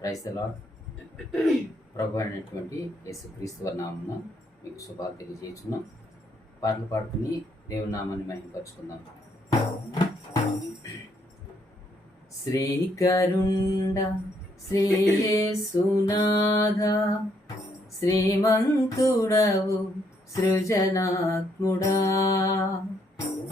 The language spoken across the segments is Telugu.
Praise the lord. ప్రభు అయినటువంటి యేసుక్రీస్తు వారి నామమున మీకు శుభాలు తెలియజేస్తున్నాం. పాటలు పాడుకుని దేవుని నామాన్ని మహిమపరుచుకుందాం. శ్రీకరుండ శ్రీ యేసునాథ, శ్రీమంతుడవు సృజనాత్ముడా.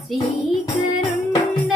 శ్రీకరుండ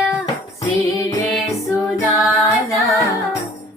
శ్రీ యేసునాథ,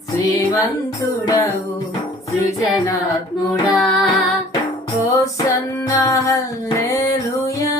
శ్రీమంతుడవు సృజనాత్ముడా. హోసన్నా హల్లెలూయా,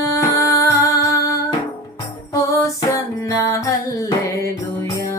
హోసన్నా హల్లెలూయా,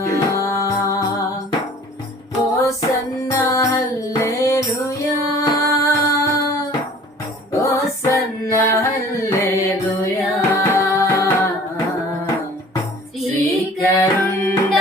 హోసన్నా హల్లెలూయా, హోసన్నా హల్లెలూయా. శ్రీకరుండ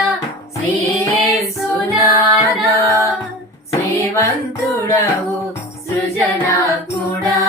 శ్రీ యేసునాథ, శ్రీమంతుడవు సృజనాత్ముడా.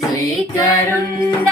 శ్రీకరుండ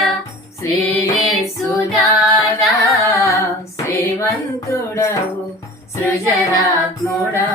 శ్రీ యేసునాథ, శ్రీమంతుడవు సృజనాత్ముడా.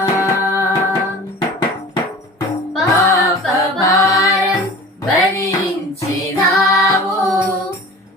పాప భారం భరించినావు,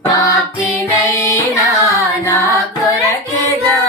పాపినైనా నా కొరకెగా.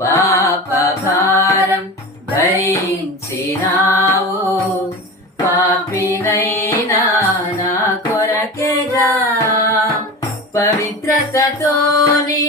పాప భారం భరించినావు, పాపినైనా నా కొరకెగా. పవిత్రతతోని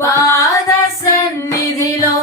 పాద సన్నిధిలో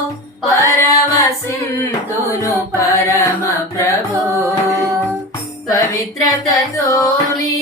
పరవశింతును పరమ ప్రభు. పవిత్రతతోని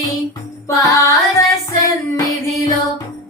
పాద సన్నిధిలో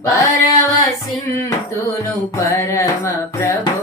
పరవశింతును పరమ ప్రభు.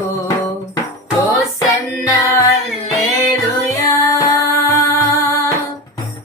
హోసన్నా హల్లెలూయా,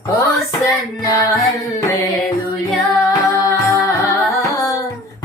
హోసన్నా హల్లెలూయా,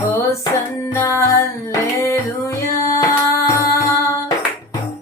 హోసన్నా హల్లెలూయా,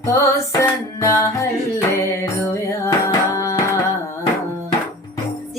హోసన్నా హల్లెలూయా.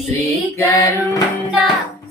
శ్రీకరుండ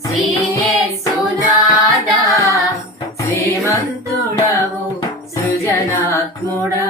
శ్రీ యేసునాథ, శ్రీమంతుడవు సృజనాత్ముడా.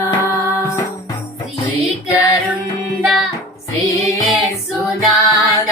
శ్రీకరుండ శ్రీ యేసునాథ,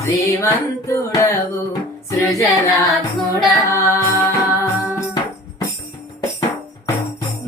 శ్రీమంతుడవు సృజనాత్ముడా.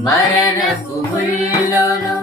మరణపు ముల్లును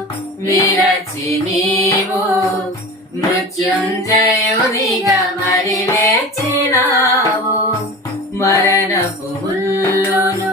విరచి నీవు మృత్యుంజయునిగా మరి లేచినావు. మరణపు ముల్లును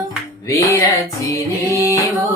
విరచి నీవు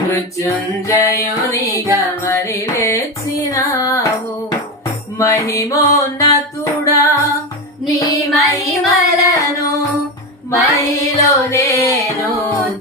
మృత్యుంజయునిగా మరి లేచినావు. మహిమోన్నతుడా నీ మహిమలను మహిలో నేను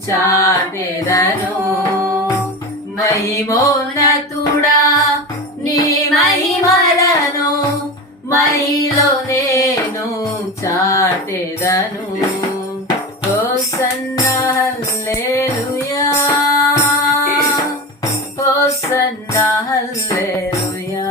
చాటెదను. మహిమోన్నతుడా నీ మహిమలను మహిలో నేను చాటెదను. హోసన్నా హల్లెలూయా, హోసన్నా హల్లెలూయా,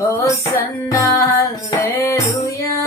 హోసన్నా హల్లెలూయా,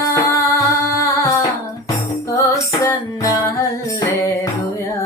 హోసన్నా హల్లెలూయా.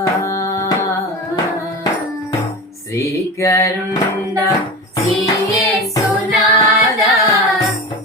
శ్రీకరుండ శ్రీ యేసునాథ,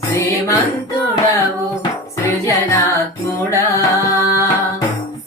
శ్రీమంతుడవు సృజనాత్ముడా.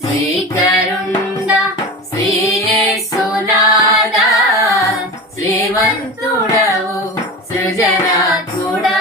శ్రీకరుండ శ్రీ యేసునాథ, శ్రీమంతుడవు సృజనాత్ముడా.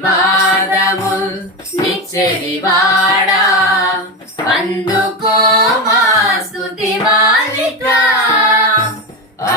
ఆశీర్వాదముల్ నిచ్చెడివాడా, అందుకో మా స్తుతి మాలిక.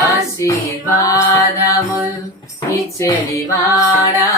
ఆశీర్వాదముల్ నిచ్చెడివాడా,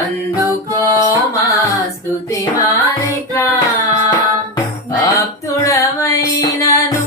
అందుకో మా స్తుతి మాలిక. ఆప్తుడమైనను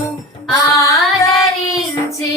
ఆదరించి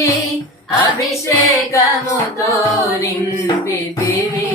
అభిషేకముతో నింపితివి.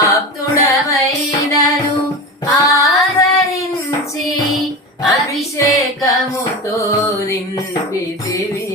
ఆప్తుడమైనను ఆదరించి అభిషేకముతో నింపితివి.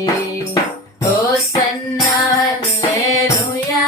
హోసన్నా హల్లెలూయా,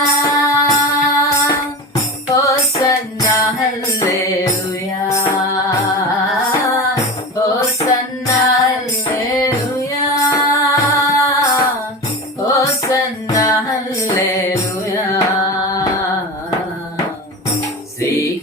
హోసన్నా హల్లెలూయా.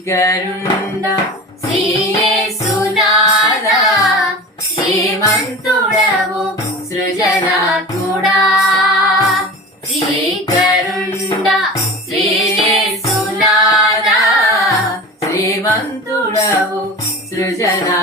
శ్రీకరుండ శ్రీయేసునాథా శ్రీమంతుడవు సృజనాత్ముడా శ్రీకరుండ శ్రీయేసునాథా శ్రీమంతుడవు సృజనా